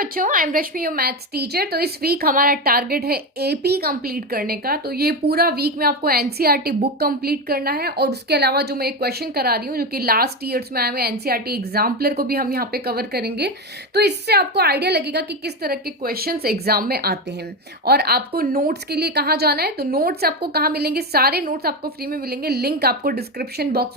बच्चों, I am Rashmi your maths teacher. तो इस वीक हमारा टारगेट है एपी कंप्लीट करने का। तो ये पूरा वीक में आपको एनसीईआरटी बुक कंप्लीट करना है और उसके अलावा जो मैं एक क्वेश्चन करा रही हूँ जो कि लास्ट ईयर्स में आए हुए एनसीईआरटी एग्जाम्पलर को भी हम यहाँ पे कवर करेंगे। तो इससे आपको आइडिया लगेगा कि किस तरह के क्वेश्चन एग्जाम में आते हैं। और आपको नोट्स के लिए कहाँ जाना है, तो नोट्स आपको कहाँ मिलेंगे, सारे नोट्स आपको फ्री में मिलेंगे। लिंक आपको डिस्क्रिप्शन बॉक्स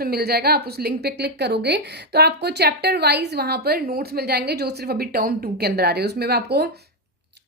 में मिल जाएगा। आप उस लिंक पे क्लिक करोगे तो आपको चैप्टर वाइज वहां पर नोट्स मिल जाएंगे जो सिर्फ अभी टर्म 2 के अंदर आ रहे हैं। उसमें मैं आपको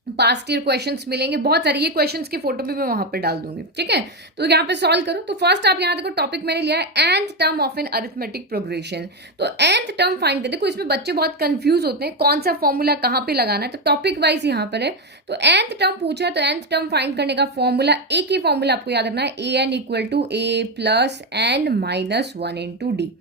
पास्ट ईयर क्वेश्चंस मिलेंगे बहुत सारे। ये क्वेश्चंस की फोटो भी मैं वहां पे डाल दूंगी, ठीक है। तो यहाँ पे सॉल्व करो। तो फर्स्ट आप यहाँ देखो, टॉपिक मैंने लिया है nth term of an arithmetic progression. तो nth टर्म फाइंड कर, देखो इसमें बच्चे बहुत कंफ्यूज होते हैं कौन सा फॉर्मूला कहाँ पे लगाना है। तो टॉपिक वाइज यहाँ पर है। तो nth टर्म पूछा, तो nth टर्म फाइंड करने का फॉर्मूला, एक ही फॉर्मूला आपको याद रखना है, A N equal to A plus N minus one into D.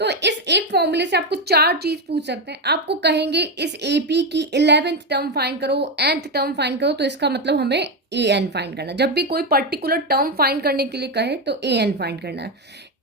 तो इस एक फॉर्मूले से आपको चार चीज पूछ सकते हैं। आपको कहेंगे इस एपी की 11th टर्म फाइंड करो, nth टर्म फाइंड करो, तो इसका मतलब हमें ए एन फाइंड करना है। जब भी कोई पर्टिकुलर टर्म फाइंड करने के लिए कहे तो ए एन फाइंड करना है।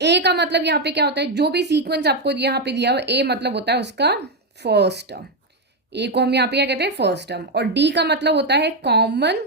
ए का मतलब यहाँ पे क्या होता है, जो भी सीक्वेंस आपको यहाँ पे दिया हुआ, ए मतलब होता है उसका फर्स्ट टर्म। ए को हम यहाँ पे क्या कहते हैं, फर्स्ट टर्म। और डी का मतलब होता है कॉमन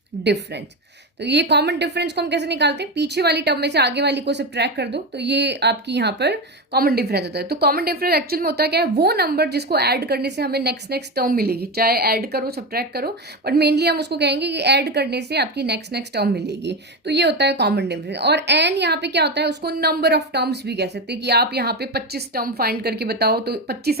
डिफरेंस। तो ये कॉमन डिफरेंस को हम कैसे निकालते हैं, पीछे वाली टर्म में से आगे वाली को सब्ट्रैक्ट कर दो, तो ये आपकी यहाँ पर कॉमन डिफरेंस होता है। तो कॉमन डिफरेंस एक्चुअल में होता है क्या है, वो नंबर जिसको ऐड करने से हमें नेक्स्ट टर्म मिलेगी, चाहे ऐड करो सब्ट्रैक्ट करो, बट मेनली हम उसको कहेंगे कि ऐड करने से आपकी नेक्स्ट टर्म मिलेगी। तो ये होता है कॉमन डिफरेंस। और एन यहाँ पे क्या होता है, उसको नंबर ऑफ टर्म्स भी कह सकते हैं कि आप यहाँ पे 25 टर्म फाइंड करके बताओ तो 25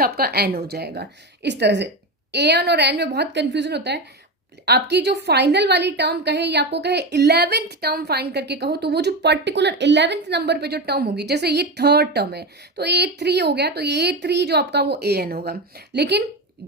आपका एन हो जाएगा। इस तरह से ए एन और एन में बहुत कंफ्यूजन होता है। आपकी जो फाइनल वाली टर्म कहे या आपको कहे 11th टर्म फाइंड करके कहो, तो वो जो पर्टिकुलर 11th नंबर पे जो टर्म होगी, जैसे ये थर्ड टर्म है तो A3 हो गया, तो A3 जो आपका वो AN होगा। लेकिन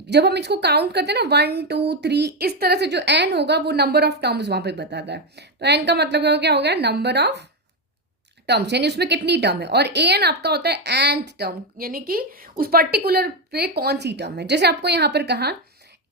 जब हम इसको काउंट करते हैं ना 1 2 3, इस तरह से जो N होगा वो नंबर ऑफ टर्म्स वहां पे बताता है। तो N का मतलब क्या हो गया, नंबर ऑफ टर्म्स, यानी उसमें कितनी टर्म है। और AN आपका होता है nth टर्म, यानी कि उस पर्टिकुलर पे कौन सी टर्म है। जैसे आपको यहां पर कहा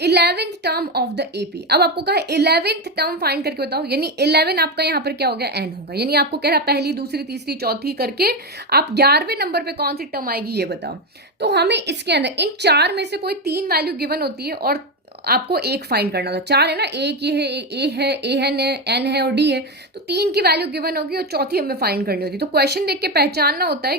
11th term of the AP, अब आपको कहा 11th टर्म फाइंड करके बताओ, यानी 11 आपका यहाँ पर क्या हो गया, एन होगा। यानी आपको कह रहा पहली दूसरी तीसरी चौथी करके आप 11वें नंबर पे कौन सी टर्म आएगी ये बताओ। तो हमें इसके अंदर इन चार में से कोई तीन वैल्यू गिवन होती है और आपको एक फाइंड करना होता है। चार है ना, एक ये है, ए है, ए है, एन है और डी है, तो तीन की वैल्यू गिवन होगी और चौथी हमें फाइंड करनी होती है। तो क्वेश्चन देख के पहचानना होता है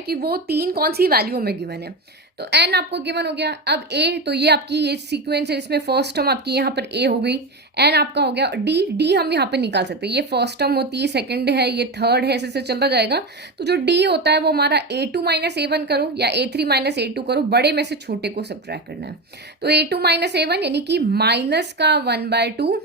कि वो तीन कौन सी वैल्यू हमें गिवन है। तो एन आपको गिवन हो गया। अब ए, तो ये आपकी ये सीक्वेंस है, इसमें फर्स्ट टर्म आपकी यहाँ पर ए हो गई। एन आपका हो गया। डी, डी हम यहाँ पे निकाल सकते हैं, ये फर्स्ट टर्म होती है, सेकंड है, ये थर्ड है, ऐसे चलता जाएगा। तो जो डी होता है वो हमारा A2 माइनस A1 करो या A3 माइनस A2 करो, बड़े में से छोटे को सब्ट्रैक्ट करना है। तो A2 माइनस A1 यानी कि माइनस का 1/2,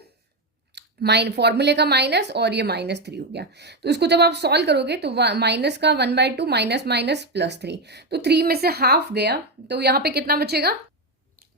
फॉर्मूले का माइनस, और ये -3 हो गया। तो इसको जब आप सॉल्व करोगे तो माइनस का 1/2 माइनस माइनस +3, तो 3 में से हाफ गया, तो यहाँ पे कितना बचेगा,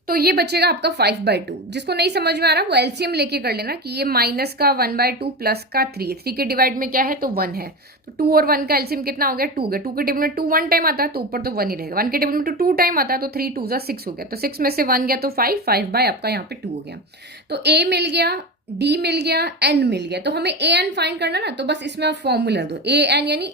तो ये बचेगा आपका 5/2। जिसको नहीं समझ में आ रहा वो एलसीएम लेके कर लेना कि ये माइनस का 1/2 प्लस का 3 के डिवाइड में क्या है, तो 1 है। तो 2 और 1 का एलसीएम कितना हो गया, 2 गया। 2 के टेबल में 2 1 टाइम आता है तो ऊपर तो 1 ही रहेगा। 1 के टेबल में तो 2 टाइम आता है तो 3 2 6 हो गया। तो 6 में से 1 गया तो 5 बाय आपका यहाँ पे 2 हो गया। तो ए मिल गया, डी मिल गया, एन मिल गया। तो हमें ए एन फाइंड करना ना, तो बस इसमें आप फॉर्मूला दो, ए एन यानी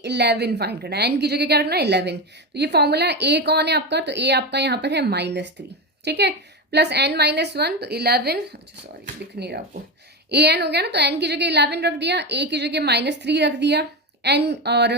11 फाइंड करना है। एन की जगह क्या रखना है, 11। तो ये फॉर्मूला ए कौन है आपका, तो ए आपका यहाँ पर है -3, ठीक है, प्लस एन -1, तो 11, अच्छा सॉरी दिख नहीं रहा आपको, ए एन हो गया ना। तो एन की जगह 11 रख दिया, ए की जगह -3 रख दिया, एन और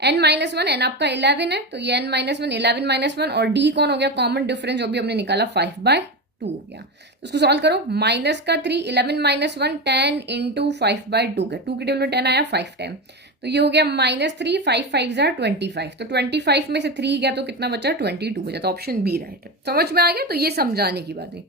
एन -1, एन आपका 11 है, तो ये एन -1 11 -1, और डी कौन हो गया, कॉमन डिफरेंस जो भी हमने निकाला 5/2 हो गया। तो उसको सॉल्व करो, माइनस का 3, 11 -1 10 इंटू 5/2 गया। 2 के टेबल में 10 आया 5 टाइम, तो ये हो गया -3, 5 5 25। तो 25 में से 3 गया तो कितना बचा, 22 बचा। तो ऑप्शन बी राइट है। समझ में आ गया। तो ये समझाने की बात है।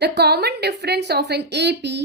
The common difference of an AP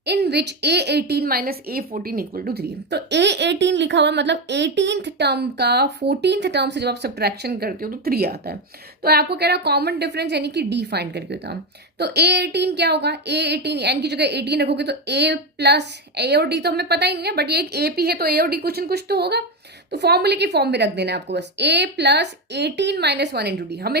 in which A18 minus A14 equal to 3। तो A18 लिखा हुआ मतलब 18th टर्म का 14th टर्म से जब आप सब्ट्रैक्शन करते हो तो 3 आता है। तो आपको कह रहा है कॉमन डिफरेंस यानी कि D फाइंड करके होता है। तो A18 क्या होगा, A18 एन की जगह 18 रखोगे तो A प्लस A और D तो हमें पता ही नहीं है, बट ये एक AP है तो A और D कुछ न कुछ तो होगा। तो फॉर्मूले की फॉर्म में रख देना है आपको, बस A plus 18 minus 1 into D. हमें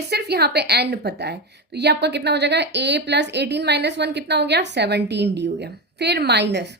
सिर्फ यहाँ पे n पता है, तो ये आपका कितना हो जाएगा, A प्लस 18 माइनस 1 कितना हो गया, 17D हो गया। फिर माइनस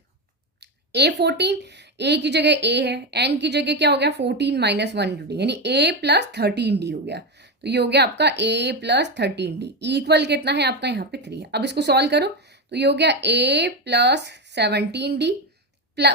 A14, ए की जगह ए है, एन की जगह क्या हो गया 14 माइनस 1 इंटू डी, यानी A प्लस 13D हो गया। तो ये हो गया आपका a प्लस 13d इक्वल कितना है आपका यहाँ पे 3 है। अब इसको सॉल्व करो तो ये हो गया a plus 17d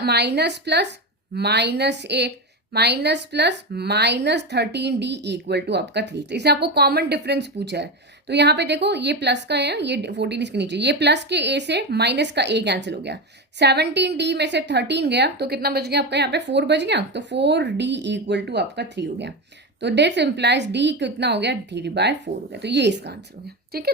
minus plus minus a minus plus minus 13d equal to आपका 3। तो इसने आपको कॉमन डिफरेंस पूछा है। तो यहाँ पे देखो ये प्लस का है, ये 14 इसके नीचे, ये प्लस के a से माइनस का a कैंसिल हो गया, 17d में से 13 गया तो कितना बच गया आपका यहाँ पे 4 बच गया, तो 4d इक्वल टू आपका 3 हो गया। तो दिस इंप्लाइज d कितना हो गया 3/4 हो गया। तो ये इसका आंसर हो गया। ठीक है,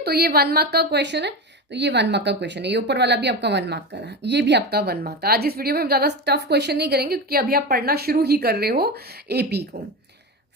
तो ये 1 मार्क का क्वेश्चन है। तो ये 1 मार्क का क्वेश्चन है, ये ऊपर वाला भी आपका 1 मार्क का रहा, ये भी आपका 1 मार्क का। आज इस वीडियो में हम ज्यादा टफ क्वेश्चन नहीं करेंगे क्योंकि अभी आप पढ़ना शुरू ही कर रहे हो एपी को।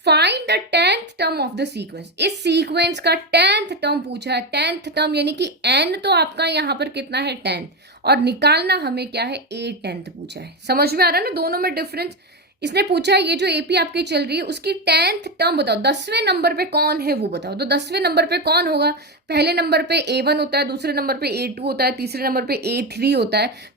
Find the 10th term of the sequence. इस सीक्वेंस का 10th टर्म पूछा है। 10th टर्म यानी कि n तो आपका यहाँ पर कितना है 10 और निकालना हमें क्या है a 10th पूछा है। समझ में आ रहा है ना दोनों में डिफरेंस। इसने पूछा है ये जो एपी आपकी चल रही है उसकी 10th टर्म बताओ, 10वें नंबर पे कौन है वो बताओ। तो 10वें नंबर पे कौन होगा, पहले नंबर पे a1 होता है, दूसरे नंबर पे a2 होता है, तीसरे नंबर पे a3 होता है,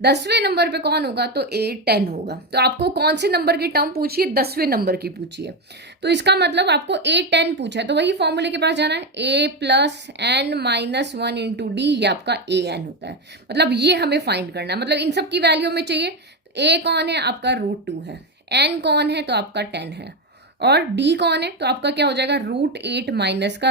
10वें नंबर पे कौन होगा तो a10 होगा। तो आपको कौन से नंबर की टर्म पूछी है, 10वें नंबर की पूछी है। तो इसका मतलब आपको a10 पूछा है, तो वही फॉर्मूले के पास जाना है, a plus n minus 1 into D, ये आपका an होता है। मतलब ये हमें फाइंड करना है, मतलब इन सब की वैल्यू में चाहिए। तो a कौन है आपका √2 है, n कौन है तो आपका 10 है, और d कौन है तो आपका क्या हो जाएगा √8 माइनस का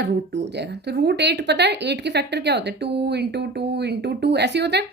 √2 हो जाएगा। तो √8 पता है 8 के फैक्टर क्या होते हैं 2 इंटू 2 इंटू 2 ऐसे होते हैं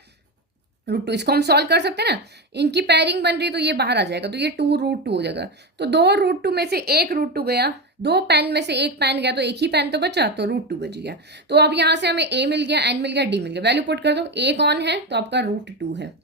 √2। इसको हम सॉल्व कर सकते हैं ना, इनकी पेयरिंग बन रही है तो ये बाहर आ जाएगा, तो ये 2 √2 हो जाएगा। तो 2 √2 में से एक √2 गया, 2 पेन में से एक पेन गया, तो एक ही पेन तो बचा, तो √2 बच गया। तो अब यहाँ से हमें a मिल गया, n मिल गया, d मिल गया। वैल्यू पुट कर दो, a कौन है तो आपका √2 है,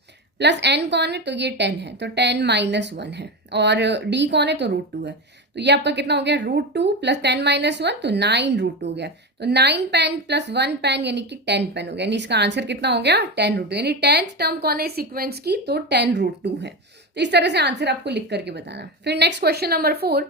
प्लस n कौन है तो ये 10 है, तो 10 माइनस 1 है, और d कौन है तो √2 है। तो ये आपका कितना हो गया √2 प्लस 10 माइनस 1 तो 9 √2 हो गया। तो 9 पेन प्लस 1 पेन यानी कि 10 पेन हो गया, यानी इसका आंसर कितना हो गया 10 √2, यानी 10th टर्म कौन है सीक्वेंस की तो 10 √2 है। तो इस तरह से आंसर आपको लिख करके बताना। फिर next question number 4,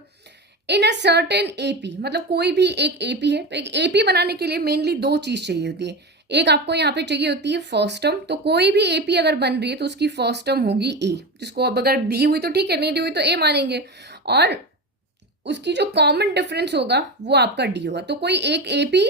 in a certain AP, मतलब कोई भी एक एपी है, तो एक एपी बनाने के लिए मेनली 2 चीज चाहिए होती है। एक आपको यहाँ पे चाहिए होती है फर्स्ट टर्म, तो कोई भी एपी अगर बन रही है तो उसकी फर्स्ट टर्म होगी ए, जिसको अब अगर दी हुई तो ठीक है, नहीं दी हुई तो ए मानेंगे, और उसकी जो कॉमन डिफरेंस होगा वो आपका डी होगा। तो कोई एक एपी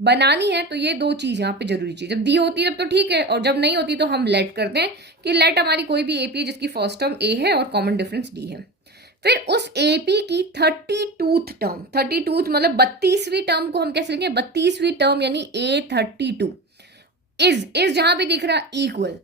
बनानी है तो ये 2 चीज यहाँ पे जरूरी चीज, जब दी होती है तब तो ठीक है, और जब नहीं होती तो हम लेट करते हैं कि लेट हमारी कोई भी एपी है जिसकी फर्स्ट टर्म ए है और कॉमन डिफरेंस डी है। फिर उस एपी की 32th टर्म, 32th मतलब 32वीं टर्म को हम कैसे लिखेंगे 32वीं टर्म यानी a32 इज जहां पे दिख रहा equal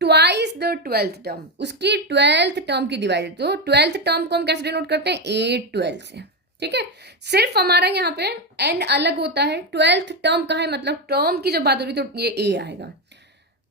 twice the 12th term, उसकी 12th टर्म की डिवाइडेड। तो 12th टर्म को हम कैसे डिनोट करते हैं a12 से। ठीक है, सिर्फ हमारा यहाँ पे n अलग होता है, 12th टर्म का है, मतलब टर्म की जब बात हो रही तो ये a आएगा।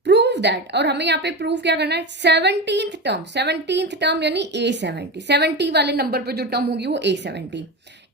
प्रूव दैट, और हमें यहाँ पे प्रूव क्या करना है 17th टर्म यानी a70, 70 वाले नंबर पे जो टर्म होगी वो a70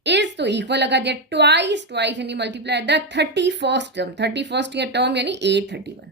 इज, तो इक्वल लगा दिया, ट्वाइस यानी मल्टीप्लाई द 31st टर्म यानी a31।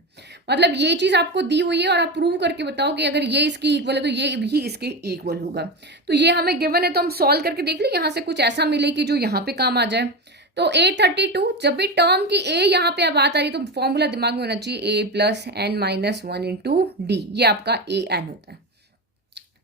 मतलब ये चीज आपको दी हुई है और आप प्रूव करके बताओ कि अगर ये इसकी इक्वल है तो ये भी इसके इक्वल होगा। तो ये हमें गिवन है तो हम सॉल्व करके देख ले, यहां से कुछ ऐसा मिले कि जो यहाँ पे काम आ जाए। तो a32, जब भी टर्म की a यहाँ पे बात आ रही तो फॉर्मूला दिमाग में होना चाहिए a plus n minus 1 into D, ये आपका a n होता है।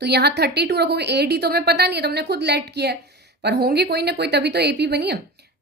तो यहाँ 32 रखोगे, a d तो हमें पता नहीं है, तुमने खुद लेट किया है, पर होंगे कोई ना कोई तभी तो AP बनी है।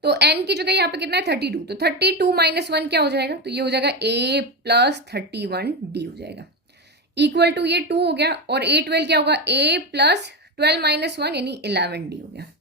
तो n की जगह यहाँ पे कितना है 32, तो 32 माइनस 1 क्या हो जाएगा, तो ये हो जाएगा a प्लस 31d हो जाएगा, इक्वल टू ये 2 हो गया, और a12 क्या होगा a प्लस 12 माइनस 1 यानी 11d हो गया।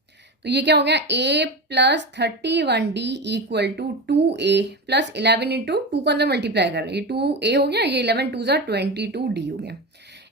तो ये क्या हो गया a plus 31d equal to 2a plus 11 into 2 को अंदर मल्टीप्लाई कर रहे हैं, ये 2a हो गया, ये 11 2 22d हो गया।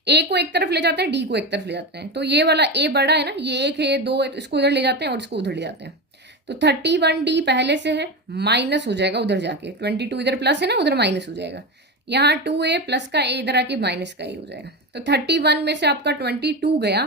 a को एक तरफ ले जाते हैं, d को एक तरफ ले जाते हैं, तो ये वाला a बड़ा है ना, ये 1 है 2 है, तो इसको उधर ले जाते हैं और इसको उधर ले जाते हैं। तो 31d पहले से है, माइनस हो जाएगा उधर जाके, 22 इधर प्लस है ना, उधर माइनस हो जाएगा, यहाँ 2a प्लस का a इधर आके माइनस का a हो जाएगा। तो 31 में से आपका 22 गया,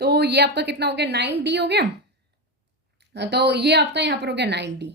तो ये आपका कितना हो गया 9d हो गया। तो ये आपका यहाँ पर हो गया 9d,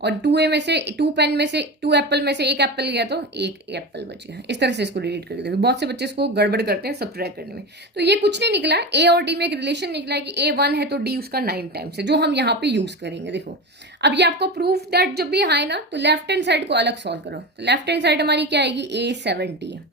और 2a में से 2 पेन में से 2 एप्पल में से एक एप्पल गया तो एक एप्पल बच गया। इस तरह से इसको डिलीट कर देते, बहुत से बच्चे इसको गड़बड़ करते हैं सब्ट्रैक्ट करने में। तो ये कुछ नहीं निकला, a और d में एक रिलेशन निकला है कि a 1 है तो d उसका 9 टाइम्स है, जो हम यहाँ पे यूज करेंगे। देखो अब ये आपको प्रूफ दैट जब भी है ना तो लेफ्ट हैंड साइड को अलग सॉल्व करो, तो लेफ्ट हैंड साइड हमारी क्या आएगी a70 है,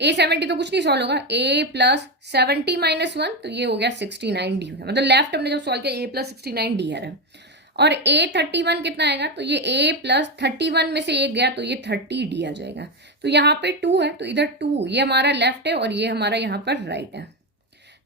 a70 तो कुछ नहीं सॉल्व होगा, a प्लस 70 माइनस 1 तो ये हो गया 69d हो गया, मतलब लेफ्ट हमने जब सॉल्व किया a प्लस 69d आ रहा है। और A31 कितना आएगा, तो ये A प्लस 31 में से एक गया तो ये 30D आ जाएगा। तो यहाँ पे 2 है तो इधर 2, ये हमारा लेफ्ट है और ये हमारा यहाँ पर राइट है।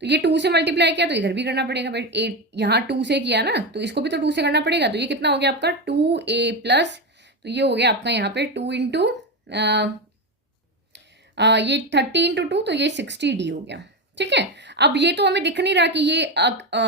तो ये 2 से मल्टीप्लाई किया तो इधर भी करना पड़ेगा भाई, 8 यहाँ 2 से किया ना तो इसको भी तो 2 से करना पड़ेगा। तो ये कितना हो गया आपका 2A प्लस, तो ये हो गया आपका यहाँ पे 2 इंटू ये 30 इंटू 2 तो ये 60D हो गया। ठीक है, अब ये तो हमें दिख नहीं रहा कि ये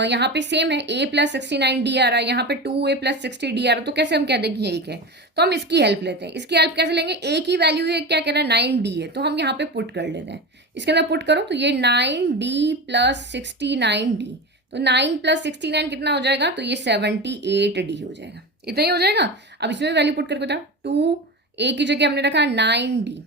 यहाँ पे सेम है, A प्लस 69D आ रहा है, यहाँ पे 2A प्लस 60D आ रहा है, तो कैसे हम कह दें कि ये एक है। तो हम इसकी हेल्प लेते हैं। इसकी हेल्प कैसे लेंगे, A की वैल्यू है क्या कह रहा है 9D है, तो हम यहाँ पे पुट कर लेते हैं। इसके अंदर पुट करो तो ये 9D प्लस 69D, तो 9 प्लस 69 कितना हो जाएगा, तो ये 78D हो जाएगा। इतना ही हो जाएगा। अब इसमें वैल्यू पुट करके बताओ, 2A की जगह हमने रखा 9D,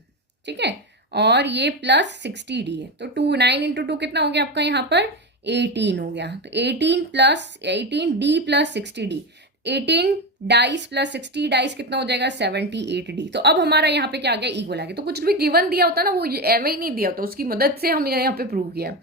ठीक है, और ये प्लस 60D है, तो 9 इंटू 2 कितना हो गया आपका यहाँ पर 18 हो गया। तो 18 plus 18D plus 60D, 18 dice plus 60 dice कितना हो जाएगा 78D। तो अब हमारा यहाँ पे क्या आ गया, इक्वल आ गया। तो कुछ भी गिवन दिया होता ना वो एम ही नहीं दिया होता, उसकी मदद से हमने यहाँ पे प्रूव किया।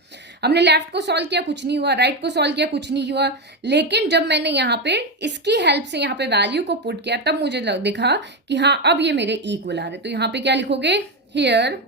हमने लेफ्ट को सॉल्व किया कुछ नहीं हुआ, राइट को सॉल्व किया कुछ नहीं हुआ, लेकिन जब मैंने यहाँ पे इसकी हेल्प से यहाँ पे वैल्यू को पुट किया तब मुझे दिखा कि हाँ अब ये मेरे इक्वल आ रहे। तो यहाँ पे क्या लिखोगे, here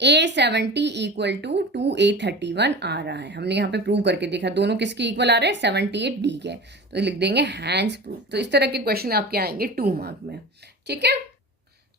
A70 equal to 2A31 आ रहा है। हमने यहाँ पे प्रूव करके देखा दोनों किसके इक्वल आ रहे हैं, 78D के, तो लिख देंगे हैंस प्रूव। तो इस तरह के क्वेश्चन आपके आएंगे 2 मार्क में। ठीक है,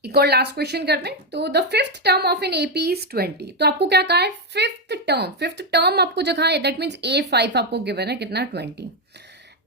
एक और लास्ट क्वेश्चन करते हैं। तो the fifth term of an AP is 20। तो आपको क्या कहा है, फिफ्थ टर्म आपको जो कहा है दैट मीन्स A5 आपको गिवन है कितना 20,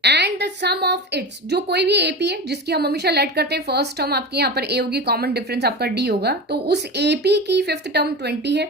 and the sum of its, जो कोई भी AP है जिसकी हम हमेशा लेट करते हैं फर्स्ट टर्म आपकी यहाँ पर A होगी, कॉमन डिफरेंस आपका D होगा, तो उस AP की फिफ्थ टर्म 20 है,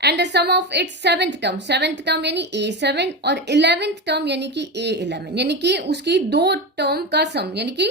and the sum of its seventh term यानी A7 और 11th टर्म यानी कि A11, यानी कि उसकी 2 टर्म का सम यानी कि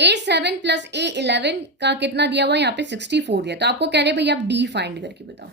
A7 प्लस A11 का कितना दिया हुआ यहाँ पे 64 दिया। तो आपको कह रहे हैं भाई आप D फाइंड करके बताओ,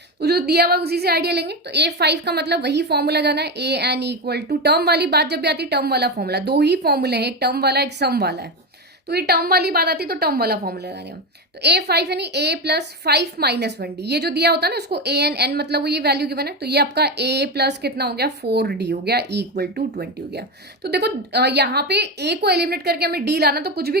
तो जो दिया हुआ उसी से आइडिया लेंगे। तो A5 का मतलब वही फॉर्मूला जाना है, AN इक्वल टू टर्म वाली बात जब भी आती है टर्म वाला फॉर्मूला, 2 ही फॉर्मूले हैं, एक टर्म वाला एक सम वाला है, तो ये टर्म वाली बात आती है तो टर्म वाला फॉर्मूला लगाने हम। तो A5 यानी A प्लस 5 माइनस 1D, ये जो दिया होता है ना उसको AN मतलब वो ये वैल्यू गिवन है, तो ये आपका A प्लस कितना हो गया 4D हो गया इक्वल टू 20 हो गया। तो देखो यहाँ पे A को एलिमिनेट करके हमें D लाना, तो कुछ भी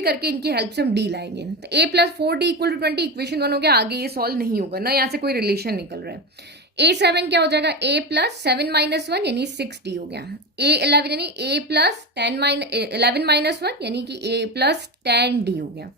करके इनकी हेल्प से हम D लाएंगे। तो A plus 4D equal to 20 equation 1 हो गया। आगे ये सॉल्व नहीं होगा ना, यहाँ से कोई रिलेशन निकल रहा है। A7 क्या हो जाएगा, A प्लस 7 माइनस 1 यानी 6D हो गया। A11 यानी A प्लस 11 माइनस 1 यानी कि A प्लस 10D हो गया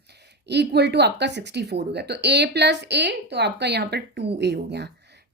इक्वल टू आपका 64 हो गया। तो A प्लस A तो आपका यहाँ पर 2A हो गया,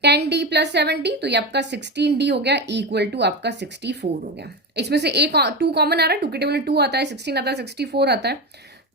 10D प्लस 7D तो ये आपका 16D हो गया इक्वल टू आपका 64 हो गया। इसमें से 2 कॉमन आ रहा है, 2 के टेबल में 2 आता है, 16 आता है, 64 आता है,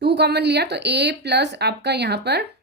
2 कॉमन लिया तो A प्लस आपका यहाँ पर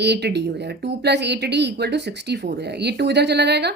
8D हो जाएगा, 2 प्लस 8D इक्वल टू 64 हो जाएगा। ये 2 इधर चला जाएगा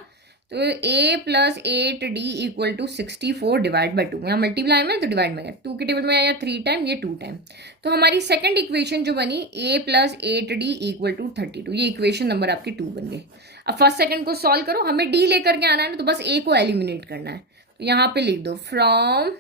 तो A plus 8D equal to 64 divide by 2, यहाँ मल्टीप्लाई में तो डिवाइड में गया, 2 के टेबल में आया 3 टाइम, ये 2 टाइम। तो हमारी सेकंड इक्वेशन जो बनी A plus 8D equal to 32, ये इक्वेशन नंबर आपकी 2 बन गई। अब फर्स्ट सेकंड को सॉल्व करो, हमें D लेकर के आना है ना, तो बस A को एलिमिनेट करना है। तो यहाँ पे लिख दो from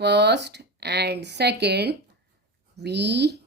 first and second we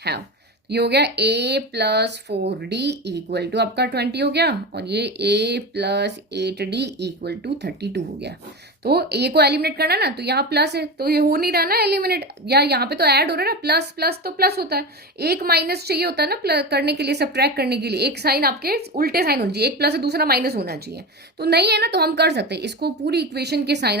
have, ये हो गया A plus 4D equal to आपका 20 हो गया, और ये A plus 8D equal to 32 हो गया। तो A को एलिमिनेट करना ना, तो यहाँ प्लस है तो ये हो नहीं रहा ना एलिमिनेट, या यहाँ पे तो ऐड हो रहा है ना, प्लस प्लस तो प्लस होता है, एक माइनस चाहिए होता है ना करने के लिए, सब्ट्रैक्ट करने के लिए एक साइन आपके उल्टे साइन होना चाहिए, एक प्लस है दूसरा माइनस होना चाहिए, तो नहीं है ना, तो हम कर सकते हैं इसको, पूरी इक्वेशन के साइन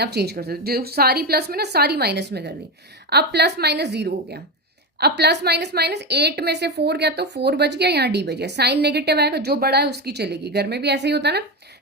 आप चेंज कर सकते, जो सारी प्लस में ना सारी माइनस में कर दी। अब प्लस माइनस 0 हो गया, अब प्लस माइनस माइनस 8 में से 4 गया तो 4 बच गया, यहाँ D बच गया, साइन नेगेटिव आएगा, जो बड़ा है उसकी चलेगी। घर में भी ऐसे ही होता है ना,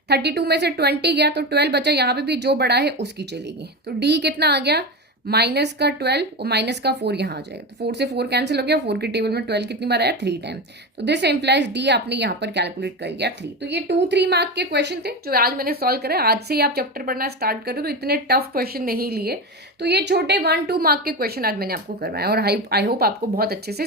32 में से 20 गया तो 12 बचा, यहाँ पे भी जो बड़ा है उसकी चलेगी। तो D कितना आ गया, माइनस का 12 और माइनस का 4 यहाँ आ जाएगा, तो 4 से 4 कैंसिल हो गया, 4 के टेबल में 12 कितनी बार आया 3 टाइम, तो दिस एम्प्लाइज D आपने यहाँ पर कैलकुलेट कर लिया 3। तो ये 2-3 मार्क के क्वेश्चन थे जो आज मैंने सॉल्व करे। आज से ही आप चैप्टर पढ़ना स्टार्ट करो तो इतने टफ क्वेश्चन नहीं लिए, तो ये छोटे 1-2 मार्क के क्वेश्चन आज मैंने आपको करवाए, और आई होप आपको बहुत अच्छे से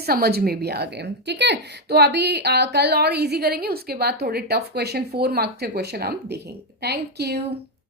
समझ में भी आ गए। ठीक है, तो अभी कल और ईजी करेंगे, उसके बाद थोड़े टफ क्वेश्चन 4 मार्क्स के क्वेश्चन हम देखेंगे। Thank you.